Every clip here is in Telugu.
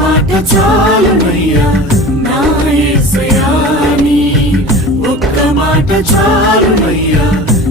మాట చాలునయ్యా నా యేసయ్యా నీ ఒక్క మాట చాలునయ్యా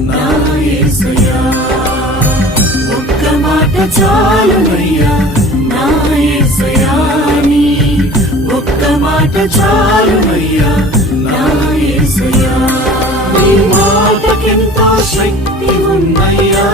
నా యేసయ్యా ఒక్క మాట చాలునయ్యా నా యేసయ్యా నీ ఒక్క మాట చాలునయ్యా నా యేసయ్యా నీ మాటకెంతో శక్తి ఉన్నయ్యా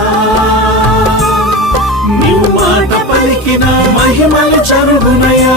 నీవు మాట పలికిన మహిమలు చరుగునయ్యా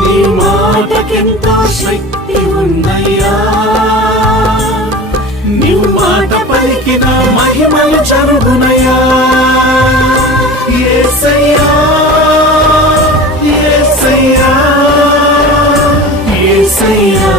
నీ మాటకెంతో శక్తి ఉన్నయ్యా నీవు మాట పలికిన మహిమలు చరుగునయ్యా యేసయ్యా యేసయ్యా యేసయ్యా